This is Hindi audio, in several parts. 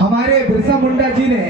हमारे बिरसा मुंडा जी ने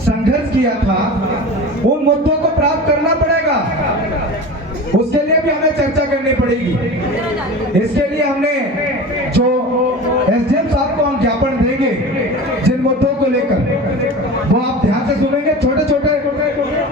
संघर्ष किया था, उन मुद्दों को प्राप्त करना पड़ेगा। उसके लिए भी हमें चर्चा करनी पड़ेगी। इसके लिए हमने जो एसडीएम साहब को हम ज्ञापन देंगे जिन मुद्दों को लेकर, वो आप ध्यान से सुनेंगे। छोटे छोटे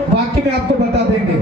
वाक्य में आपको बता देंगे।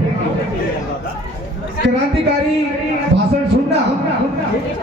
क्रांतिकारी भाषण सुनना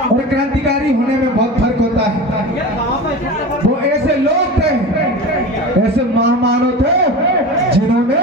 और क्रांतिकारी होने में बहुत फर्क होता है। वो ऐसे लोग थे, ऐसे महामानव थे जिन्होंने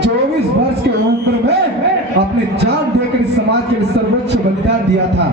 24 वर्ष की उम्र में अपनी जान देकर इस समाज के लिए सर्वोच्च बलिदान दिया था।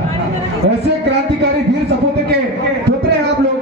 ऐसे क्रांतिकारी वीर सपूत के पुत्र हैं आप लोग,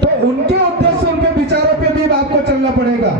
तो उनके उद्देश्य, उनके विचारों पे भी आपको चलना पड़ेगा।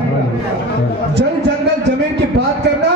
जल जंगल जमीन की बात करना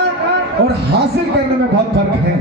और हासिल करने में बहुत फर्क है।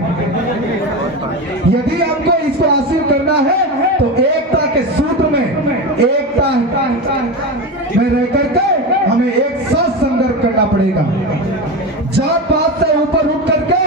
यदि हमको इसको हासिल करना है तो एकता के सूत्र में, एकता में रह करके हमें एक साथ संघर्ष करना पड़ेगा। जात पात से ऊपर उठ करके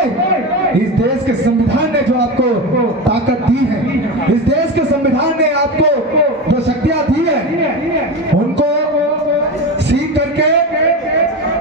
इस देश के संविधान ने जो आपको ताकत दी है, इस देश के संविधान ने आपको जो शक्तियां दी है, उनको सीख करके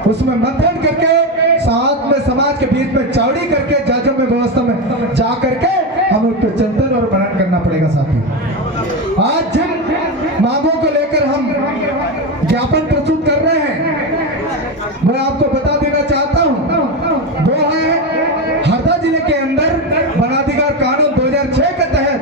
उसमें मंथन करके साथ में समाज के बीच में चौड़ी करके जाजों में व्यवस्था में जा करके हमें उस पर चिंतन और मनन करना पड़ेगा। साथियों, आज जिन मांगों को लेकर हम ज्ञापन प्रस्तुत कर रहे हैं, मैं आपको बता देना चाहता हूं। वो है हरदा जिले के अंदर वनाधिकार कानून 2006 के तहत,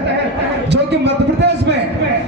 जो कि मध्य प्रदेश में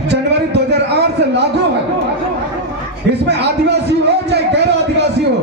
जनवरी 2008 से लागू है। इसमें आदिवासी हो चाहे गैर आदिवासी हो,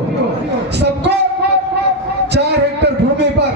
सबको 4 हेक्टेयर भूमि पर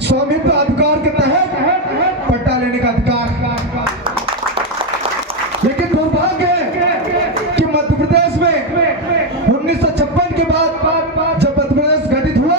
स्वामित्व अधिकार के तहत पट्टा लेने का अधिकार। लेकिन दुर्भाग्य है कि मध्य प्रदेश में 1956 के बाद जब मध्य प्रदेश गठित हुआ,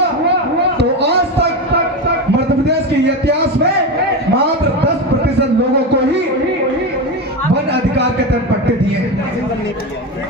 तो आज तक मध्य प्रदेश के इतिहास में मात्र 10% लोगों को ही वन अधिकार के तहत पट्टे दिए।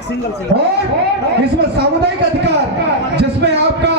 और इसमें सामुदायिक अधिकार, जिसमें आपका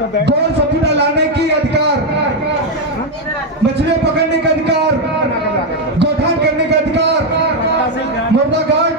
गौर संपदा लाने की अधिकार, मछलियां पकड़ने का अधिकार, गौठान करने का अधिकार, मुर्दा घाट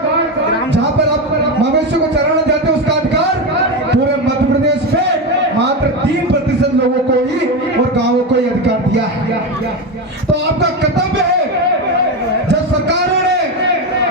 जहां पर आप मवेशियों को चराने जाते हैं उसका अधिकार, पूरे मध्य प्रदेश में मात्र 3% लोगों को ही और गांवों को ही अधिकार दिया है। तो आपका कर्तव्य है, जब सरकारों ने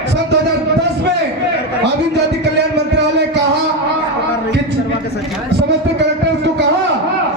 सन 2010 में आदिम जाति कल्याण मंत्रालय कहा कि समस्त कलेक्टर्स को कहा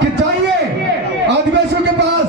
कि जाइए आदिवासियों के पास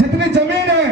जितनी जमीन है,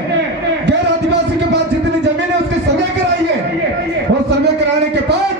गैर आदिवासी के पास जितनी जमीन है, उसकी सर्वे कराइए। और सर्वे कराने के बाद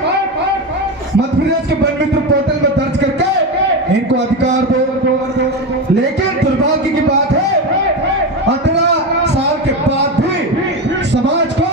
मध्य प्रदेश के वन मित्र पोर्टल में दर्ज करके इनको अधिकार दो। लेकिन दुर्भाग्य की बात है, 18 साल के बाद भी समाज को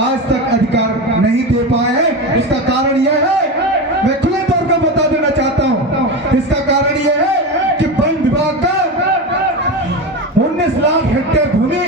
आज तक अधिकार नहीं दे पाए हैं। इसका कारण यह है, मैं खुले तौर पर बता देना चाहता हूं, इसका कारण यह है कि वन विभाग का 19 लाख हेक्टेयर भूमि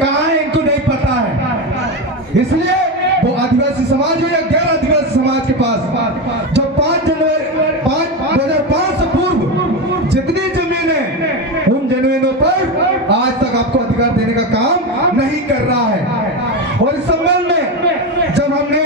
कहां है इनको नहीं पता है। इसलिए वो आदिवासी समाज है या गैर आदिवासी समाज के पास जो 5 जनवरी 2005 से पूर्व जितनी जमीन है, उन जमीनों पर आज तक आपको अधिकार देने का काम नहीं कर रहा है। और इस संबंध में जब हमने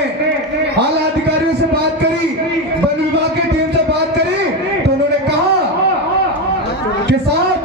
आला अधिकारियों से बात करी, वन विभाग की टीम से बात करी, तो उन्होंने कहा कि साहब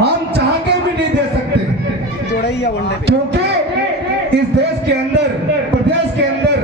हम चाह के भी नहीं दे सकते, क्योंकि इस देश के अंदर, प्रदेश के अंदर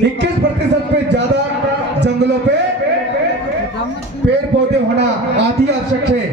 21% से ज्यादा जंगलों पे पेड़ पौधे होना अति आवश्यक है।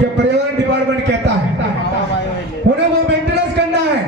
ये पर्यावरण डिपार्टमेंट कहता है, उन्हें वो मेंटेनेंस करना है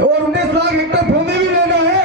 और 19 लाख हेक्टेयर भूमि भी लेना है।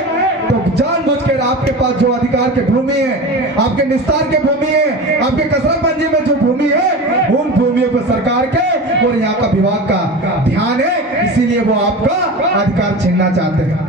तो जानबूझकर आपके पास जो अधिकार के भूमि है, आपके निस्तार के भूमि है, आपके कसरतबंदी में जो भूमि है, उन भूमियों पर सरकार के और यहाँ का विभाग का ध्यान है, इसीलिए वो आपका अधिकार छीनना चाहते हैं।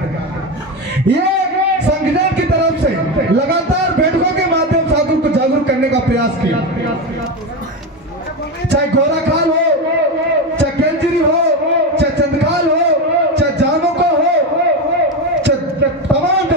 ये संगठन की तरफ से लगातार बैठकों के माध्यम से को जागरूक करने का प्रयास किया, चाहे गोराखाल हो, चाहे केंजरी हो, चाहे चंदखाल हो, चाहे जामोका हो, चाहे तमाम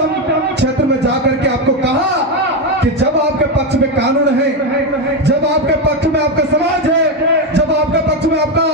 क्षेत्र में जाकर के आपको कहा कि जब आपके पक्ष में कानून है, जब आपके पक्ष में आपका समाज है, जब आपके पक्ष में आपका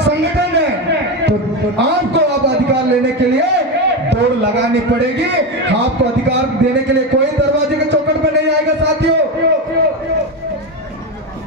संगठन है, तो आपको आबादी अधिकार लेने के लिए दौड़ लगानी पड़ेगी। आपको अधिकार देने के लिए कोई दरवाजे के चौखट पे नहीं आएगा साथियों।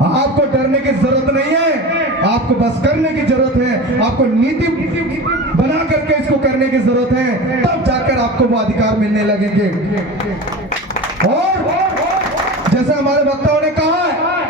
आपको डरने की जरूरत नहीं है, आपको बस करने की जरूरत है। आपको नीति बना करके इसको करने की जरूरत है, तब जाकर आपको वो अधिकार मिलने लगेंगे। और जैसे हमारे वक्ताओं ने कहा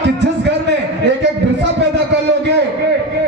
कि जिस घर में एक एक बिरसा पैदा कर लोगे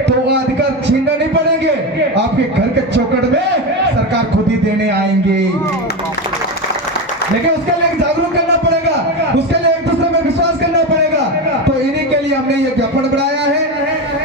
तो वो अधिकार छीनने नहीं पड़ेंगे, आपके घर के चौखट में सरकार खुद ही देने आएंगे। लेकिन उसके लिए जागरूक करना पड़ेगा, उसके लिए एक दूसरे में विश्वास करना पड़ेगा। तो इन्हीं के लिए हमने ये ज्ञापन बनाया है।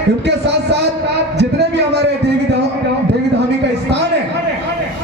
उनके साथ साथ जितने भी हमारे देवी धामी का स्थान है,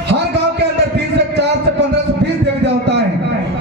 हर गांव के अंदर 3 से 4 से 15 से 20 देवी देवता है,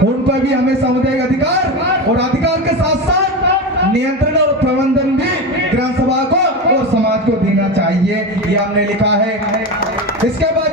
उन पर भी हमें सामुदायिक अधिकार और अधिकार के साथ साथ नियंत्रण और प्रबंधन भी ग्राम सभा को और समाज को देना चाहिए, ये हमने लिखा है। इसके बाद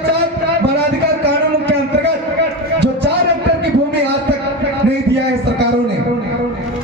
वनाधिकार कानून के अंतर्गत जो 4 हेक्टेयर की भूमि आज तक नहीं दिया है सरकारों ने,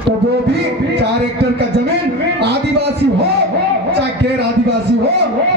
तो वो भी 4 हेक्टेयर का जमीन आदिवासी हो चाहे गैर आदिवासी हो,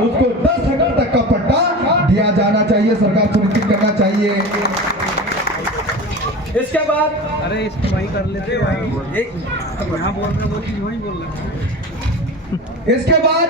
उसको 10 हेक्टेयर तक का पट्टा दिया जाना चाहिए, सरकार सुनिश्चित करना चाहिए। इसके बाद अरे इसको वही कर लेते हैं, यहाँ बोल रहे वही बोल रहे। इसके बाद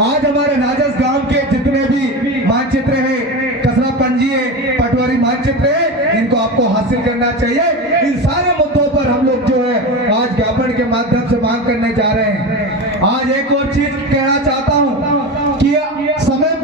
आज हमारे नाजस गांव के जितने भी मानचित्र है, कसरा पंजी है, पटवारी मानचित्र है, इनको आपको हासिल करना चाहिए। इन सारे मुद्दों पर हम लोग जो है आज ज्ञापन के माध्यम से मांग करने जा रहे हैं। आज एक और चीज कहना चाहता हूँ कि समय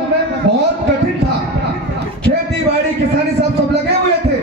बहुत कठिन था, खेती बाड़ी किसानी सब लगे हुए थे,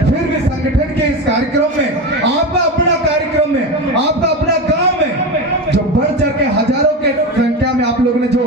फिर भी संगठन के इस कार्यक्रम में, आपका अपना कार्यक्रम में, आपका अपना गांव में जो बढ़ चढ़ के हजारों के संख्या में आप लोगों ने जो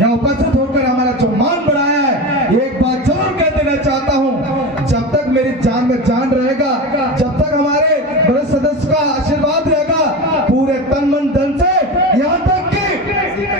यहाँ उपस्थित होकर हमारा जो मान बढ़ाया है, एक बात जरूर कह देना चाहता हूँ, जब तक मेरी जान में जान रहेगा, जब तक हमारे बड़े सदस्य का आशीर्वाद रहेगा, पूरे तन मन धन से, यहाँ तक कि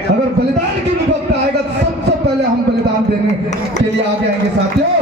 अगर बलिदान की भी वक्त आएगा तो सबसे पहले हम बलिदान देने के लिए आगे आएंगे साथियों।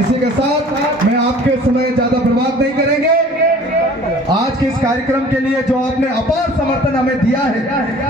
इसी के साथ मैं आपके समय ज्यादा बर्बाद नहीं करेंगे। आज के इस कार्यक्रम के लिए जो आपने अपार समर्थन हमें दिया है,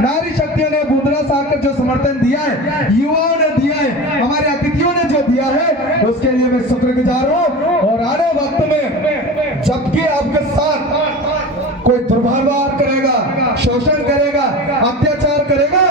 नारी शक्तियों ने बूंदरा से आकर जो समर्थन दिया है, युवाओं ने दिया है, हमारे अतिथियों ने जो दिया है, उसके लिए मैं शुक्रगुजार हूँ। और आने वक्त में जबकि आपके साथ कोई दुर्व्यवहार करेगा, शोषण करेगा, अत्याचार करेगा,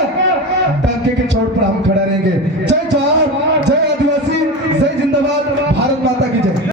डंके के चोट पर हम खड़े रहेंगे।